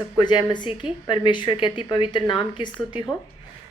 सबको जय मसीह की। परमेश्वर के अति पवित्र नाम की स्तुति हो।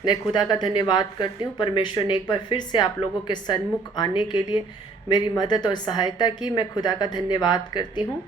मैं खुदा का धन्यवाद करती हूँ। परमेश्वर ने एक बार फिर से आप लोगों के सन्मुख आने के लिए मेरी मदद और सहायता की। मैं खुदा का धन्यवाद करती हूँ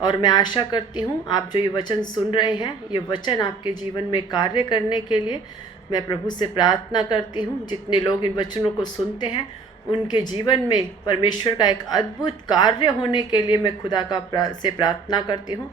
और मैं आशा करती हूँ आप जो ये वचन सुन रहे हैं, ये वचन आपके जीवन में कार्य करने के लिए मैं प्रभु से प्रार्थना करती हूँ। जितने लोग इन वचनों को सुनते हैं उनके जीवन में परमेश्वर का एक अद्भुत कार्य होने के लिए मैं खुदा का से प्रार्थना करती हूँ।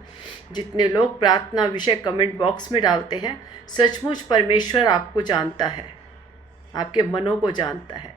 जितने लोग प्रार्थना विषय कमेंट बॉक्स में डालते हैं, सचमुच परमेश्वर आपको जानता है, आपके मनों को जानता है।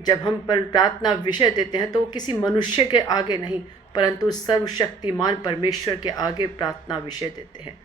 जब हम प्रार्थना विषय देते हैं तो वो किसी मनुष्य के आगे नहीं, परंतु सर्वशक्तिमान परमेश्वर के आगे प्रार्थना विषय देते हैं।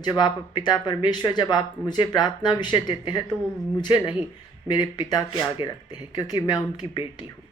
जब आप पिता परमेश्वर, जब आप मुझे प्रार्थना विषय देते हैं तो वो मुझे नहीं, मेरे पिता के आगे रखते हैं, क्योंकि मैं उनकी बेटी हूँ।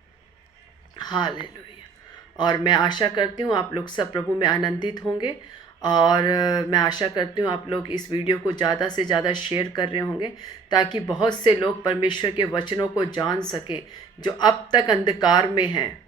हालेलुया। और मैं आशा करती हूँ आप लोग सब प्रभु में आनंदित होंगे और मैं आशा करती हूँ आप लोग इस वीडियो को ज़्यादा से ज़्यादा शेयर कर रहे होंगे, ताकि बहुत से लोग परमेश्वर के वचनों को जान सकें, जो अब तक अंधकार में हैं,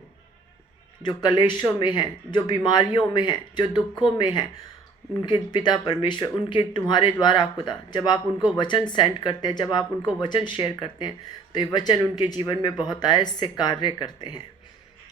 जो कलेशों में हैं, जो बीमारियों में हैं, जो दुखों में हैं। उनके पिता परमेश्वर, उनके तुम्हारे द्वारा खुदा, जब आप उनको वचन सेंड करते हैं, जब आप उनको वचन शेयर करते हैं, तो ये वचन उनके जीवन में बहुतायत से कार्य करते हैं।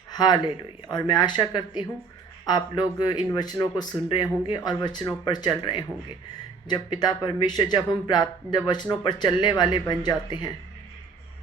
हालेलुया। और मैं आशा करती हूँ आप लोग इन वचनों को सुन रहे होंगे और वचनों पर चल रहे होंगे। जब पिता परमेश्वर, जब हम जब वचनों पर चलने वाले बन जाते हैं,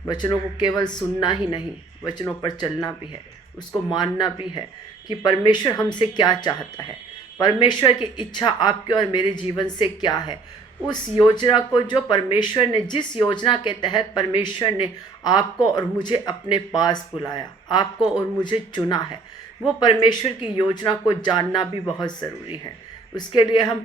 वचनों को केवल सुनना ही नहीं, वचनों पर चलना भी है, उसको मानना भी है कि परमेश्वर हमसे क्या चाहता है, परमेश्वर की इच्छा आपके और मेरे जीवन से क्या है। उस योजना को जो परमेश्वर ने, जिस योजना के तहत परमेश्वर ने आपको और मुझे अपने पास बुलाया, आपको और मुझे चुना है, वो परमेश्वर की योजना को जानना भी बहुत ज़रूरी है। उसके लिए हम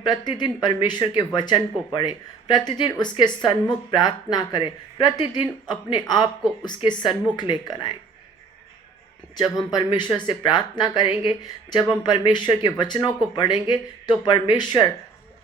प्रतिदिन परमेश्वर के वचन को पढ़ें, प्रतिदिन उसके सन्मुख प्रार्थना करें, प्रतिदिन अपने आप को उसके सन्मुख लेकर आएं। जब हम परमेश्वर से प्रार्थना करेंगे, जब हम परमेश्वर के वचनों को पढ़ेंगे, तो परमेश्वर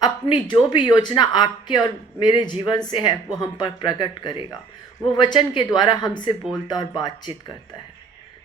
अपनी जो भी योजना आपके और मेरे जीवन से है वो हम पर प्रकट करेगा। वो वचन के द्वारा हमसे बोलता और बातचीत करता है।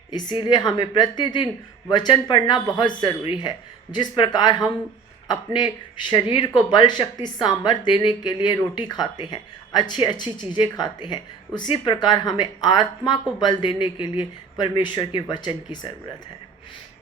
इसीलिए हमें प्रतिदिन वचन पढ़ना बहुत ज़रूरी है। जिस प्रकार हम अपने शरीर को बल, शक्ति, सामर्थ देने के लिए रोटी खाते हैं, अच्छी अच्छी चीज़ें खाते हैं, उसी प्रकार हमें आत्मा को बल देने के लिए परमेश्वर के वचन की ज़रूरत है।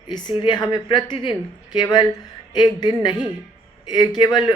इसीलिए हमें प्रतिदिन, केवल एक दिन नहीं, केवल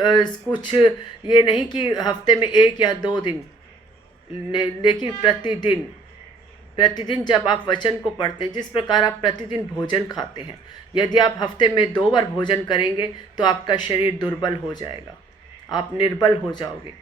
कुछ ये नहीं कि हफ्ते में 1 या 2 दिन, लेकिन प्रतिदिन जब आप वचन को पढ़ते हैं, जिस प्रकार आप प्रतिदिन भोजन खाते हैं, यदि आप हफ्ते में 2 बार भोजन करेंगे तो आपका शरीर दुर्बल हो जाएगा, आप निर्बल हो जाओगे।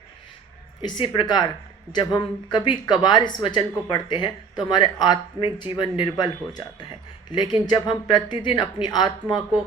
इसी प्रकार जब हम कभी कभार इस वचन को पढ़ते हैं तो हमारे आत्मिक जीवन निर्बल हो जाता है। लेकिन जब हम प्रतिदिन अपनी आत्मा को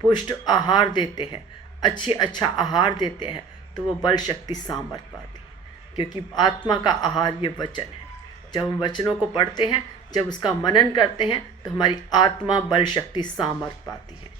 पुष्ट आहार देते हैं, अच्छा आहार देते हैं, तो वो बल, शक्ति, सामर्थ पाती है, क्योंकि आत्मा का आहार ये वचन है। जब हम वचनों को पढ़ते हैं, जब उसका मनन करते हैं, तो हमारी आत्मा बल, शक्ति, सामर्थ पाती है।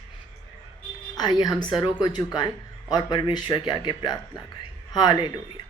आइए हम सरों को झुकाएं और परमेश्वर के आगे प्रार्थना करें। हालेलुया।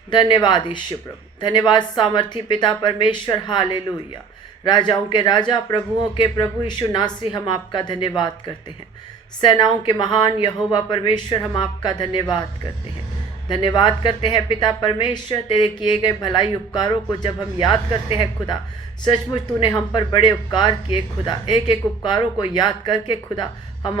धन्यवाद यीशु प्रभु, धन्यवाद सामर्थी पिता परमेश्वर। हालेलुया। राजाओं के राजा, प्रभुओं के प्रभु यीशु नासरी, हम आपका धन्यवाद करते हैं। सेनाओं के महान यहोवा परमेश्वर, हम आपका धन्यवाद करते हैं। धन्यवाद करते हैं पिता परमेश्वर, तेरे किए गए भलाई उपकारों को जब हम याद करते हैं खुदा, सचमुच तूने हम पर बड़े उपकार किए खुदा। एक एक उपकारों को याद करके खुदा हम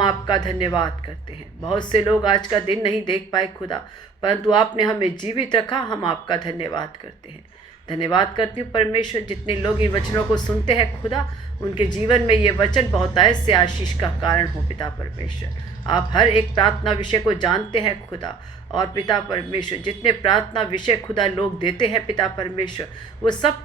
आपका धन्यवाद करते हैं। बहुत से लोग आज का दिन नहीं देख पाए खुदा, परंतु आपने हमें जीवित रखा, हम आपका धन्यवाद करते हैं। धन्यवाद करती हूँ परमेश्वर, जितने लोग इन वचनों को सुनते हैं खुदा, उनके जीवन में ये वचन बहुतायत से आशीष का कारण हो पिता परमेश्वर। आप हर एक प्रार्थना विषय को जानते हैं खुदा, और पिता परमेश्वर जितने प्रार्थना विषय खुदा लोग देते हैं पिता परमेश्वर, वो सब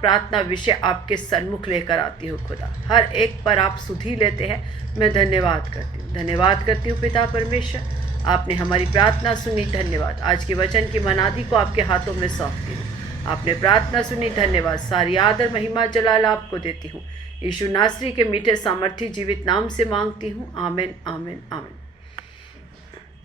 प्रार्थना विषय आपके सन्मुख लेकर आती हूँ खुदा। हर एक पर आप सुधि लेते हैं। मैं धन्यवाद करती हूँ पिता परमेश्वर, आपने हमारी प्रार्थना सुनी। धन्यवाद। आज के वचन की मनादी को आपके हाथों में सौंपती हूँ। आपने प्रार्थना सुनी, धन्यवाद। सारी आदर, महिमा, जलाल आपको देती हूँ। यीशु नासरी के मीठे सामर्थी जीवित नाम से मांगती हूँ। आमीन, आमीन, आमीन।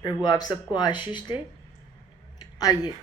प्रभु आप सबको आशीष दे। आइए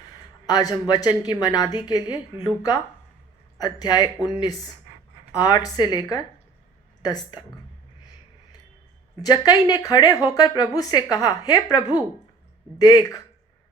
आज हम वचन की मनादी के लिए लूका अध्याय 19, 8 से लेकर 10 तक। जक्कई ने खड़े होकर प्रभु से कहा, हे प्रभु, देख,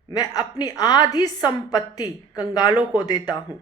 मैं अपनी आधी संपत्ति कंगालों को देता हूँ,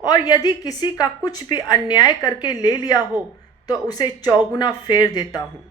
और यदि किसी का कुछ भी अन्याय करके ले लिया हो तो उसे चौगुना फेर देता हूँ।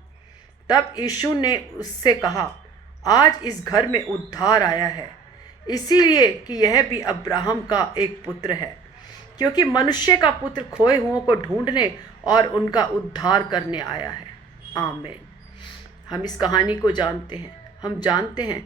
तब यीशु ने उससे कहा, आज इस घर में उद्धार आया है, इसीलिए कि यह भी अब्राहम का एक पुत्र है, क्योंकि मनुष्य का पुत्र खोए हुओं को ढूंढने और उनका उद्धार करने आया है। आमीन। हम इस कहानी को जानते हैं। हम जानते हैं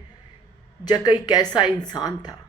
जक्कई कैसा इंसान था।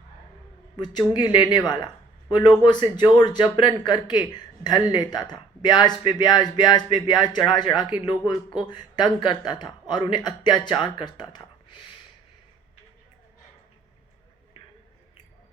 वो चुंगी लेने वाला, वो लोगों से जोर जबरन करके धन लेता था, ब्याज पे ब्याज, ब्याज पे ब्याज चढ़ा चढ़ा के लोगों को तंग करता था और उन्हें अत्याचार करता था।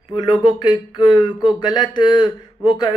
वो लोगों के को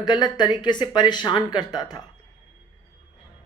गलत तरीके से परेशान करता था,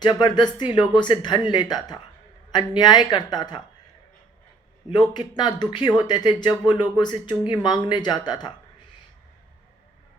जबरदस्ती लोगों से धन लेता था, अन्याय करता था। लोग कितना दुखी होते थे जब वो लोगों से चुंगी मांगने जाता था।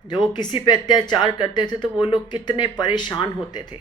जो वो किसी पे अत्याचार करते थे तो वो लोग कितने परेशान होते थे।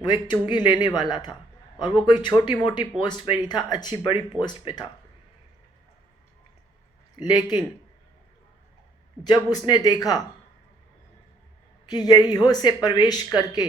वो एक चुंगी लेने वाला था, और वो कोई छोटी मोटी पोस्ट पे नहीं था, अच्छी बड़ी पोस्ट पे था। लेकिन जब उसने देखा कि यरीहो से प्रवेश करके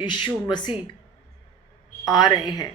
यीशु मसीह आ रहे हैं,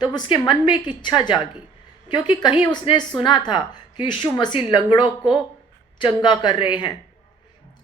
तब उसके मन में एक इच्छा जागी, क्योंकि कहीं उसने सुना था कि यीशु मसीह लंगड़ों को चंगा कर रहे हैं,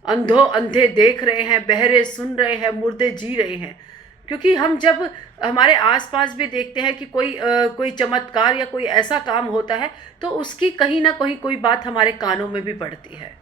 अंधे देख रहे हैं, बहरे सुन रहे हैं, मुर्दे जी रहे हैं। क्योंकि हम जब हमारे आसपास भी देखते हैं कि कोई चमत्कार या कोई ऐसा काम होता है, तो उसकी कहीं ना कहीं कोई बात हमारे कानों में भी पड़ती है।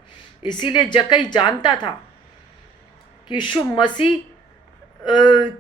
इसीलिए जक्कई जानता था कि यीशु मसीह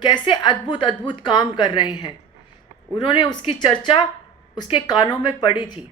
कैसे अद्भुत अद्भुत काम कर रहे हैं। उन्होंने उसकी चर्चा उसके कानों में पड़ी थी,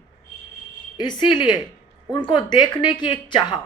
इसीलिए उनको देखने की एक चाह।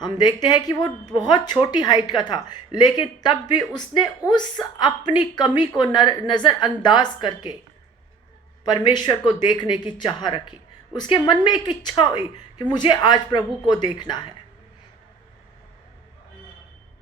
हम देखते हैं कि वो बहुत छोटी हाइट का था, लेकिन तब भी उसने उस अपनी कमी को नज़रअंदाज करके परमेश्वर को देखने की चाह रखी। उसके मन में एक इच्छा हुई कि मुझे आज प्रभु को देखना है।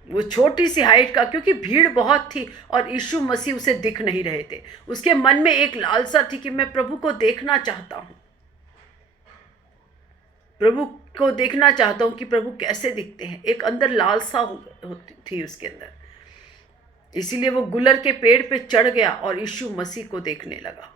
वो छोटी सी हाइट का, क्योंकि भीड़ बहुत थी और यीशु मसीह उसे दिख नहीं रहे थे। उसके मन में एक लालसा थी कि मैं प्रभु को देखना चाहता हूँ, प्रभु को देखना चाहता हूँ कि प्रभु कैसे दिखते हैं। एक अंदर लालसा होती थी उसके अंदर। इसीलिए वो गुलर के पेड़ पे चढ़ गया और यीशु मसीह को देखने लगा।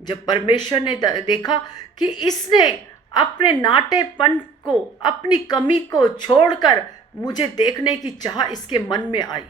जब परमेश्वर ने देखा कि इसने अपने नाटेपन को, अपनी कमी को छोड़कर मुझे देखने की चाह इसके मन में आई,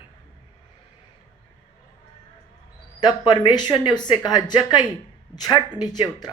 तब परमेश्वर ने उससे कहा, जक्कई झट नीचे उतरा,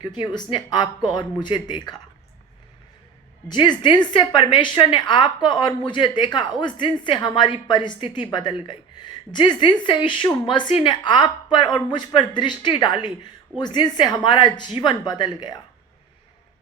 क्योंकि उसने आपको और मुझे देखा। जिस दिन से परमेश्वर ने आपको और मुझे देखा, उस दिन से हमारी परिस्थिति बदल गई। जिस दिन से यीशु मसीह ने आप पर और मुझ पर दृष्टि डाली, उस दिन से हमारा जीवन बदल गया।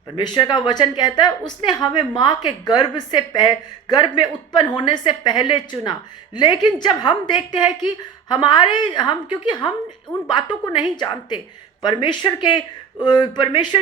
परमेश्वर का वचन कहता है, उसने हमें माँ के गर्भ में उत्पन्न होने से पहले चुना। लेकिन जब हम देखते हैं कि क्योंकि हम उन बातों को नहीं जानते, परमेश्वर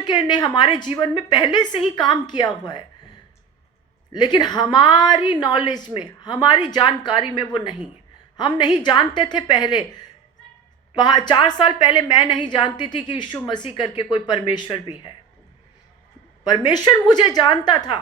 के ने हमारे जीवन में पहले से ही काम किया हुआ है, लेकिन हमारी नॉलेज में, हमारी जानकारी में वो नहीं है। हम नहीं जानते थे। पहले 4 साल पहले मैं नहीं जानती थी कि यीशु मसीह करके कोई परमेश्वर भी है। परमेश्वर मुझे जानता था।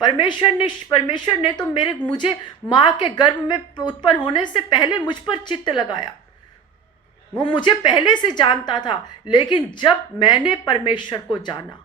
परमेश्वर ने तो मुझे माँ के गर्भ में उत्पन्न होने से पहले मुझ पर चित्त लगाया। वो मुझे पहले से जानता था। लेकिन जब मैंने परमेश्वर को जाना,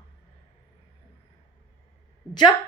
जब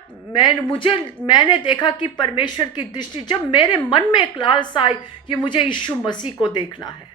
मैंने देखा कि परमेश्वर की दृष्टि, जब मेरे मन में एक लालसा आई कि मुझे यीशु मसीह को देखना है,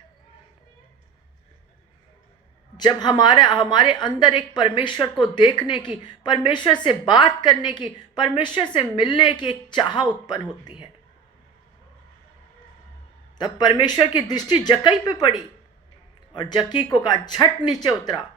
जब हमारे अंदर एक परमेश्वर को देखने की, परमेश्वर से बात करने की, परमेश्वर से मिलने की एक चाह उत्पन्न होती है, तब परमेश्वर की दृष्टि जक्कई पे पड़ी और जक्कई को कहा, झट नीचे उतरा,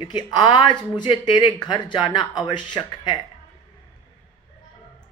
क्योंकि आज मुझे तेरे घर जाना आवश्यक है।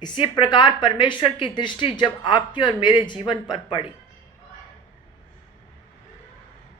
इसी प्रकार परमेश्वर की दृष्टि जब आपके और मेरे जीवन पर पड़ी,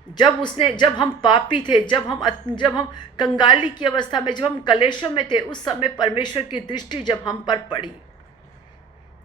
जब हम पापी थे, जब हम कंगाली की अवस्था में, जब हम कलेशों में थे, उस समय परमेश्वर की दृष्टि जब हम पर पड़ी,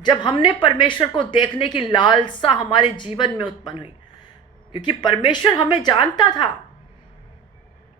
जब हमने परमेश्वर को देखने की लालसा हमारे जीवन में उत्पन्न हुई, क्योंकि परमेश्वर हमें जानता था।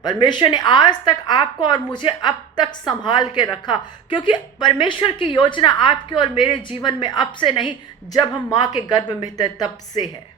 परमेश्वर ने आज तक आपको और मुझे अब तक संभाल के रखा, क्योंकि परमेश्वर की योजना आपके और मेरे जीवन में अब से नहीं, जब हम माँ के गर्भ में थे तब से है।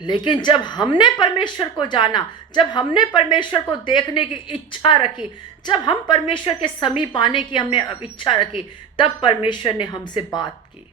लेकिन जब हमने परमेश्वर को जाना, जब हमने परमेश्वर को देखने की इच्छा रखी, जब हम परमेश्वर के समीप आने की हमने इच्छा रखी, तब परमेश्वर ने हमसे बात की।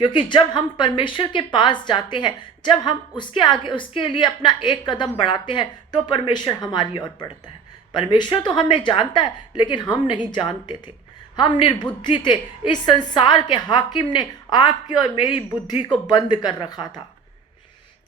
क्योंकि जब हम परमेश्वर के पास जाते हैं, जब हम उसके आगे उसके लिए अपना एक कदम बढ़ाते हैं, तो परमेश्वर हमारी ओर बढ़ता है। परमेश्वर तो हमें जानता है, लेकिन हम नहीं जानते थे, हम निर्बुद्धि थे। इस संसार के हाकिम ने आपकी और मेरी बुद्धि को बंद कर रखा था।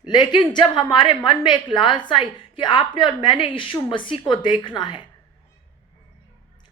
लेकिन जब हमारे मन में एक लालसा आई कि आपने और मैंने यीशु मसीह को देखना है,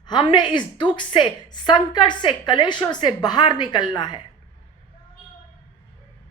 हमने इस दुख से, संकट से, कलेशों से बाहर निकलना है,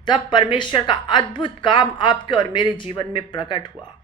तब परमेश्वर का अद्भुत काम आपके और मेरे जीवन में प्रकट हुआ।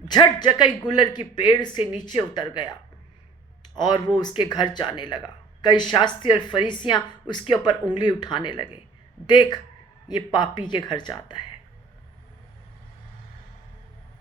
झट जकई गुलर की पेड़ से नीचे उतर गया और वो उसके घर जाने लगा। कई शास्त्री और फरीसियां उसके ऊपर उंगली उठाने लगे, देख ये पापी के घर जाता है।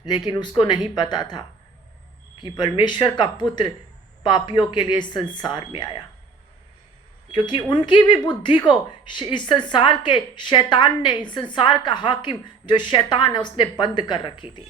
लेकिन उसको नहीं पता था कि परमेश्वर का पुत्र पापियों के लिए संसार में आया, क्योंकि उनकी भी बुद्धि को इस संसार के शैतान ने, इस संसार का हाकिम जो शैतान है, उसने बंद कर रखी थी।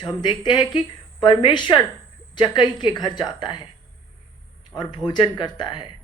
जो हम देखते हैं कि परमेश्वर जकई के घर जाता है और भोजन करता है।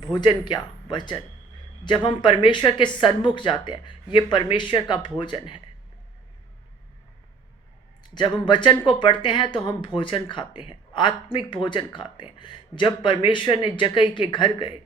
भोजन क्या? वचन। जब हम परमेश्वर के सन्मुख जाते हैं, ये परमेश्वर का भोजन है। जब हम वचन को पढ़ते हैं तो हम भोजन खाते हैं, आत्मिक भोजन खाते हैं। जब परमेश्वर ने जकई के घर गए,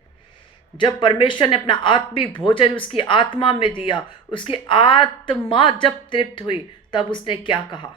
जब परमेश्वर ने अपना आत्मिक भोजन उसकी आत्मा में दिया, उसकी आत्मा जब तृप्त हुई, तब उसने क्या कहा?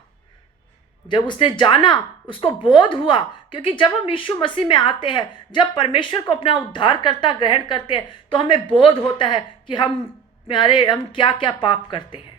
जब उसने जाना, उसको बोध हुआ, क्योंकि जब हम यीशु मसीह में आते हैं, जब परमेश्वर को अपना उद्धारकर्ता ग्रहण करते हैं, तो हमें बोध होता है कि हम क्या क्या पाप करते हैं।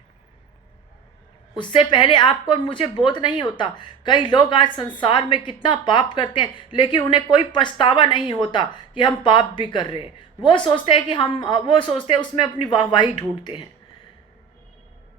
उससे पहले आपको और मुझे बोध नहीं होता। कई लोग आज संसार में कितना पाप करते हैं, लेकिन उन्हें कोई पछतावा नहीं होता कि हम पाप भी कर रहे हैं। वो सोचते हैं उसमें अपनी वाहवाही ढूंढते हैं।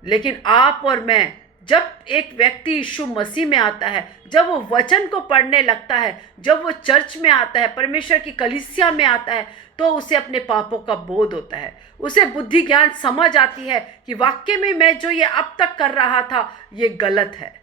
लेकिन आप और मैं, जब एक व्यक्ति यीशु मसीह में आता है, जब वो वचन को पढ़ने लगता है, जब वो चर्च में आता है, परमेश्वर की कलीसिया में आता है, तो उसे अपने पापों का बोध होता है। उसे बुद्धि ज्ञान समझ आती है कि वाकई में मैं जो ये अब तक कर रहा था, ये गलत है।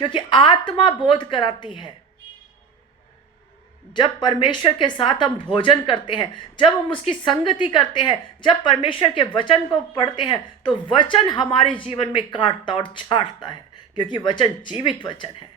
क्योंकि आत्मा बोध कराती है। जब परमेश्वर के साथ हम भोजन करते हैं, जब हम उसकी संगति करते हैं, जब परमेश्वर के वचन को पढ़ते हैं, तो वचन हमारे जीवन में काटता और छांटता है, क्योंकि वचन जीवित वचन है।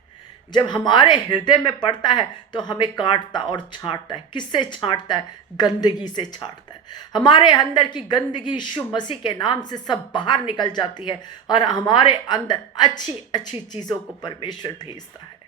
जब हमारे हृदय में पड़ता है तो हमें काटता और छांटता है। किससे छांटता है? गंदगी से छांटता है। हमारे अंदर की गंदगी यीशु मसीह के नाम से सब बाहर निकल जाती है और हमारे अंदर अच्छी अच्छी चीज़ों को परमेश्वर भेजता है।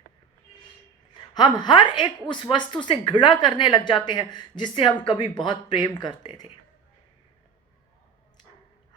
हम हर एक उस वस्तु से घृणा करने लग जाते हैं जिससे हम कभी बहुत प्रेम करते थे।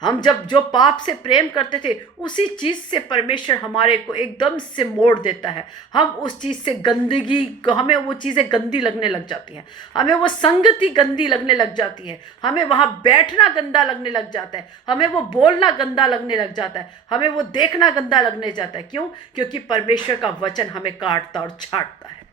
हम जब जो पाप से प्रेम करते थे, उसी चीज़ से परमेश्वर हमारे को एकदम से मोड़ देता है। हम उस चीज़ से गंदगी, हमें वो चीज़ें गंदी लगने लग जाती हैं, हमें वो संगति गंदी लगने लग जाती है, हमें वहाँ बैठना गंदा लगने लग जाता है, हमें वो बोलना गंदा लगने लग जाता है, हमें वो देखना गंदा लगने जाता है। क्यों? क्योंकि परमेश्वर का वचन हमें काटता और छांटता है।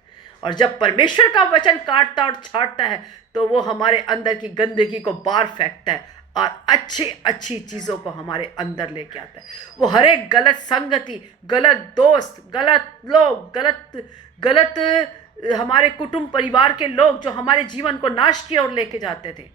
और जब परमेश्वर का वचन काटता और छांटता है, तो वो हमारे अंदर की गंदगी को बाहर फेंकता है और अच्छी अच्छी चीज़ों को हमारे अंदर लेके आता है। वो हर एक गलत संगति, गलत दोस्त, गलत लोग, गलत हमारे कुटुंब परिवार के लोग जो हमारे जीवन को नाश की ओर लेके जाते थे,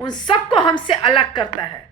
उन सबको हमसे अलग करता है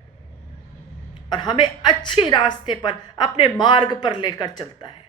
और हमें अच्छी रास्ते पर, अपने मार्ग पर लेकर चलता है।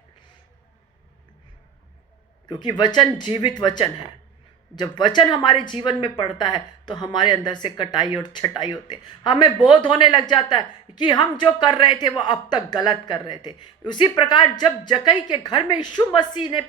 क्योंकि वचन जीवित वचन है। जब वचन हमारे जीवन में पड़ता है तो हमारे अंदर से कटाई और छटाई होते, हमें बोध होने लग जाता है कि हम जो कर रहे थे वो अब तक गलत कर रहे थे। उसी प्रकार जब जकई के घर में यीशु मसीह ने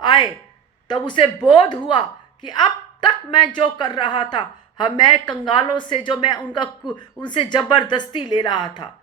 आए, तब उसे बोध हुआ कि अब तक मैं जो कर रहा था, मैं कंगालों से जो मैं उनसे ज़बरदस्ती ले रहा था,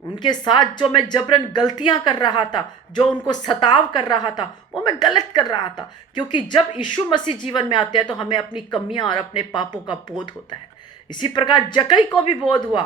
उनके साथ जो मैं जबरन गलतियां कर रहा था, जो उनको सताव कर रहा था, वो मैं गलत कर रहा था। क्योंकि जब यीशु मसीह जीवन में आते हैं तो हमें अपनी कमियां और अपने पापों का बोध होता है। इसी प्रकार जक्कई को भी बोध हुआ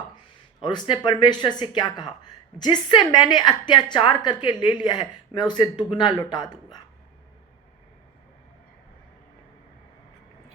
और उसने परमेश्वर से क्या कहा, जिससे मैंने अत्याचार करके ले लिया है मैं उसे दुगना लौटा दूंगा।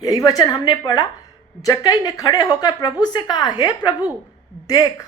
यही वचन हमने पढ़ा। जक्कई ने खड़े होकर प्रभु से कहा, हे प्रभु देख,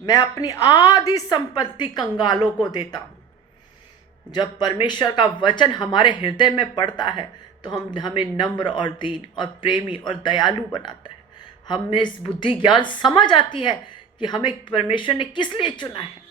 मैं अपनी आधी संपत्ति कंगालों को देता हूं। जब परमेश्वर का वचन हमारे हृदय में पड़ता है तो हमें नम्र और दीन और प्रेमी और दयालु बनाता है। हमें इस बुद्धि ज्ञान समझ आती है कि हमें परमेश्वर ने किस लिए चुना है।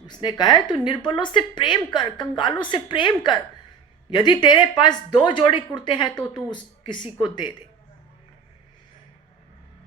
उसने कहा है, तू निर्बलों से प्रेम कर, कंगालों से प्रेम कर। यदि तेरे पास 2 जोड़ी कुर्ते हैं तो तू किसी को दे दे।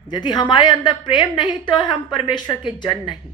यदि हमारे अंदर प्रेम नहीं तो हम परमेश्वर के जन नहीं।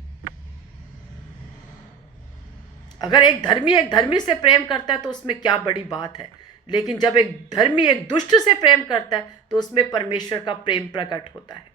अगर एक धर्मी से प्रेम करता है तो उसमें क्या बड़ी बात है, लेकिन जब एक धर्मी एक दुष्ट से प्रेम करता है तो उसमें परमेश्वर का प्रेम प्रकट होता है।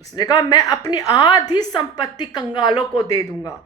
उसने कहा, मैं अपनी आधी संपत्ति कंगालों को दे दूंगा,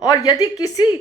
और यदि किसी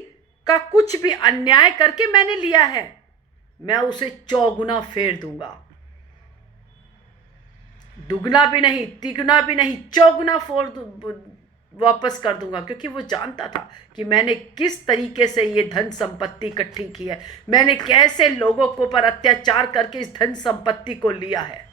का कुछ भी अन्याय करके मैंने लिया है मैं उसे 4 गुना फेर दूंगा। दुगना भी नहीं, तिगुना भी नहीं, 4 गुना वापस कर दूंगा। क्योंकि वो जानता था कि मैंने किस तरीके से ये धन संपत्ति इकट्ठी की है, मैंने कैसे लोगों को पर अत्याचार करके इस धन संपत्ति को लिया है।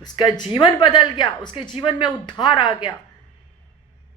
उसका जीवन बदल गया, उसके जीवन में उद्धार आ गया।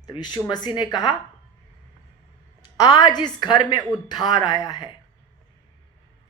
तो यीशु मसीह ने कहा, आज इस घर में उद्धार आया है,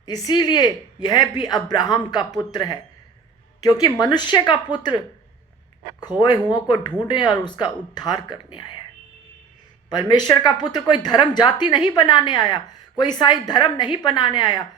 इसीलिए यह भी अब्राहम का पुत्र है। क्योंकि मनुष्य का पुत्र खोए हुओं को ढूंढने और उसका उद्धार करने आया है। परमेश्वर का पुत्र कोई धर्म जाति नहीं बनाने आया, कोई ईसाई धर्म नहीं बनाने आया।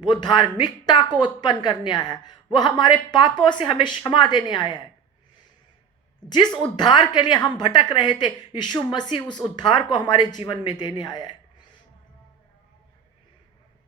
वो धार्मिकता को उत्पन्न करने आया है। वो हमारे पापों से हमें क्षमा देने आया है। जिस उद्धार के लिए हम भटक रहे थे, यीशु मसीह उस उद्धार को हमारे जीवन में देने आया है।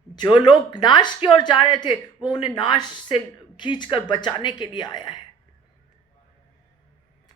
जो लोग नाश की ओर जा रहे थे वो उन्हें नाश से खींचकर बचाने के लिए आया है।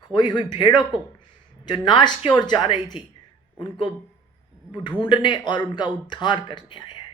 खोई हुई भेड़ों को जो नाश की ओर जा रही थी उनको ढूंढने और उनका उद्धार करने आया है।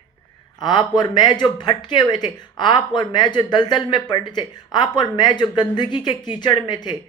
आप और मैं जो भटके हुए थे, आप और मैं जो दलदल में पड़े थे, आप और मैं जो गंदगी के कीचड़ में थे,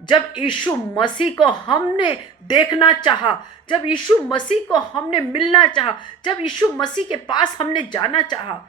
जब यीशु मसीह को हमने देखना चाहा, जब यीशु मसीह को हमने मिलना चाहा, जब यीशु मसीह के पास हमने जाना चाहा,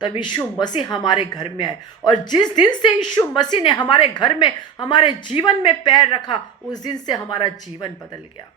तब यीशु मसीह हमारे घर में आए। और जिस दिन से यीशु मसीह ने हमारे घर में, हमारे जीवन में पैर रखा, उस दिन से हमारा जीवन बदल गया।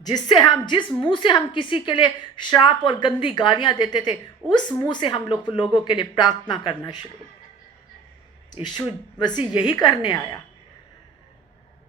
जिस मुंह से हम किसी के लिए श्राप और गंदी गालियां देते थे, उस मुंह से हम लोगों के लिए प्रार्थना करना शुरू। यीशु मसीह यही करने आया,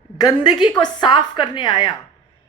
गंदगी को साफ करने आया,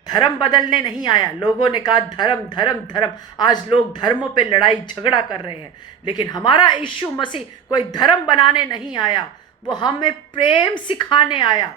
धर्म बदलने नहीं आया। लोगों ने कहा धर्म धर्म धर्म, आज लोग धर्मों पे लड़ाई झगड़ा कर रहे हैं, लेकिन हमारा यीशु मसीह कोई धर्म बनाने नहीं आया, वो हमें प्रेम सिखाने आया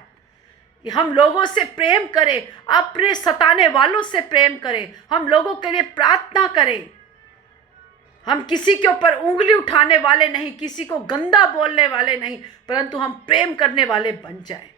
कि हम लोगों से प्रेम करें, अपने सताने वालों से प्रेम करें, हम लोगों के लिए प्रार्थना करें। हम किसी के ऊपर उंगली उठाने वाले नहीं, किसी को गंदा बोलने वाले नहीं, परंतु हम प्रेम करने वाले बन जाएं।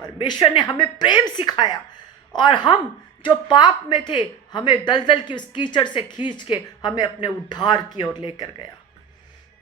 परमेश्वर ने हमें प्रेम सिखाया, और हम जो पाप में थे हमें दलदल की उस कीचड़ से खींच के हमें अपने उद्धार की ओर लेकर गया।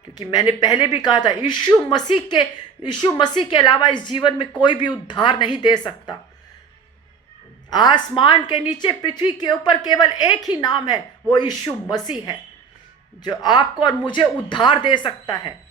क्योंकि मैंने पहले भी कहा था, यीशु मसीह के अलावा इस जीवन में कोई भी उद्धार नहीं दे सकता। आसमान के नीचे, पृथ्वी के ऊपर केवल एक ही नाम है, वो यीशु मसीह है, जो आपको और मुझे उद्धार दे सकता है।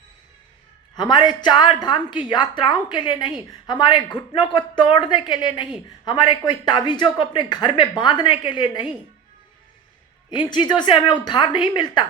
हमारे 4 धाम की यात्राओं के लिए नहीं, हमारे घुटनों को तोड़ने के लिए नहीं, हमारे कोई तावीज़ों को अपने घर में बांधने के लिए नहीं। इन चीज़ों से हमें उद्धार नहीं मिलता।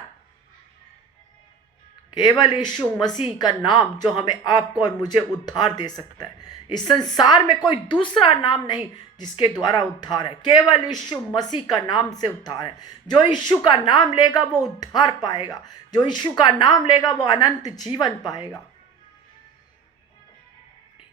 केवल यीशु मसीह का नाम जो हमें, आपको और मुझे उद्धार दे सकता है। इस संसार में कोई दूसरा नाम नहीं जिसके द्वारा उद्धार है, केवल यीशु मसीह का नाम से उद्धार है। जो यीशु का नाम लेगा वो उद्धार पाएगा, जो यीशु का नाम लेगा वो अनंत जीवन पाएगा।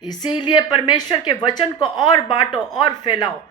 इसीलिए परमेश्वर के वचन को और बांटो और फैलाओ।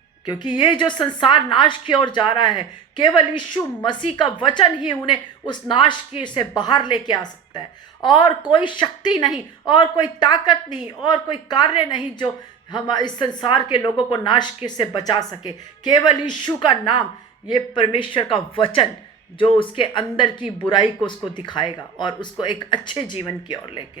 क्योंकि ये जो संसार नाश की ओर जा रहा है, केवल यीशु मसीह का वचन ही उन्हें उस नाश की से बाहर लेके आ सकता है। और कोई शक्ति नहीं, और कोई ताकत नहीं, और कोई कार्य नहीं जो हम इस संसार के लोगों को नाश के से बचा सके। केवल यीशु का नाम, ये परमेश्वर का वचन जो उसके अंदर की बुराई को उसको दिखाएगा और उसको एक अच्छे जीवन की ओर लेके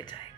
जाएगा।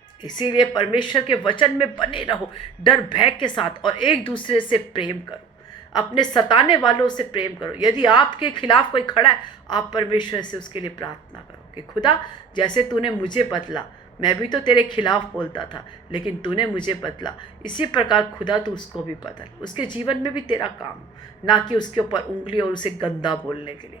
इसीलिए परमेश्वर के वचन में बने रहो, डर भय के साथ, और एक दूसरे से प्रेम करो, अपने सताने वालों से प्रेम करो। यदि आपके खिलाफ कोई खड़ा है, आप परमेश्वर से उसके लिए प्रार्थना करो कि खुदा, जैसे तूने मुझे बदला, मैं भी तो तेरे खिलाफ बोलता था लेकिन तूने मुझे बदला, इसी प्रकार खुदा तू उसको भी बदल, उसके जीवन में भी तेरा काम हो, ना कि उसके ऊपर उंगली और उसे गंदा बोलने के लिए,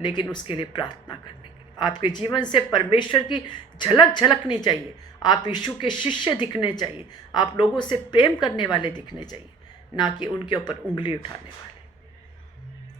लेकिन उसके लिए प्रार्थना करने के लिए। आपके जीवन से परमेश्वर की झलक झलकनी चाहिए, आप यीशु के शिष्य दिखने चाहिए, आप लोगों से प्रेम करने वाले दिखने चाहिए, ना कि उनके ऊपर उंगली उठाने वाले।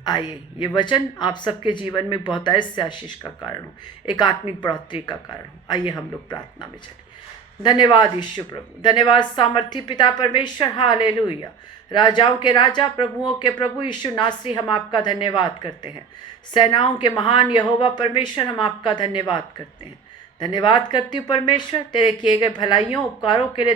आइए, ये वचन आप सबके जीवन में बहुतायत से आशीष का कारण हो, एक आत्मिक बढ़ोतरी का कारण हो। आइए हम लोग प्रार्थना में चलें। धन्यवाद यीशु प्रभु, धन्यवाद सामर्थी पिता परमेश्वर, हालेलुया। राजाओं के राजा, प्रभुओं के प्रभु यीशु नासरी, हम आपका धन्यवाद करते हैं। सेनाओं के महान यहोवा परमेश्वर, हम आपका धन्यवाद करते हैं। धन्यवाद करती हूँ परमेश्वर, तेरे किए गए भलाइयों उपकारों के लिए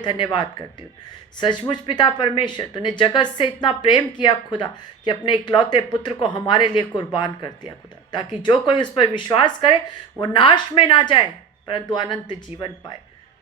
धन्यवाद करती हूँ। सचमुच पिता परमेश्वर, तूने जगत से इतना प्रेम किया खुदा कि अपने इकलौते पुत्र को हमारे लिए कुर्बान कर दिया खुदा, ताकि जो कोई उस पर विश्वास करे वो नाश में ना जाए परंतु अनंत जीवन पाए।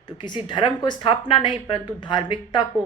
तो किसी धर्म को स्थापना नहीं परंतु धार्मिकता को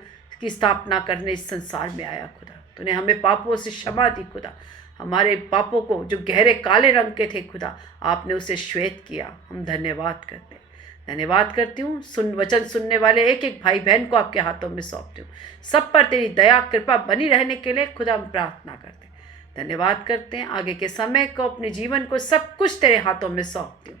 की स्थापना करने इस संसार में आया खुदा। तूने हमें पापों से क्षमा दी खुदा, हमारे पापों को जो गहरे काले रंग के थे खुदा, आपने उसे श्वेत किया। हम धन्यवाद करते हैं, धन्यवाद करती हूँ। वचन सुनने वाले एक एक भाई बहन को आपके हाथों में सौंपती हूँ। सब पर तेरी दया कृपा बनी रहने के लिए खुदा हम प्रार्थना करते हैं, धन्यवाद करते हैं। आगे के समय को, अपने जीवन को, सब कुछ तेरे हाथों में सौंपती हूँ।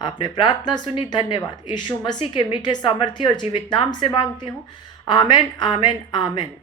आपने प्रार्थना सुनी, धन्यवाद। यीशु मसीह के मीठे सामर्थी और जीवित नाम से मांगती हूँ, amen, amen, amen.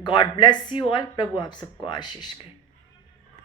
God bless you all. प्रभु आप सबको आशीष करे।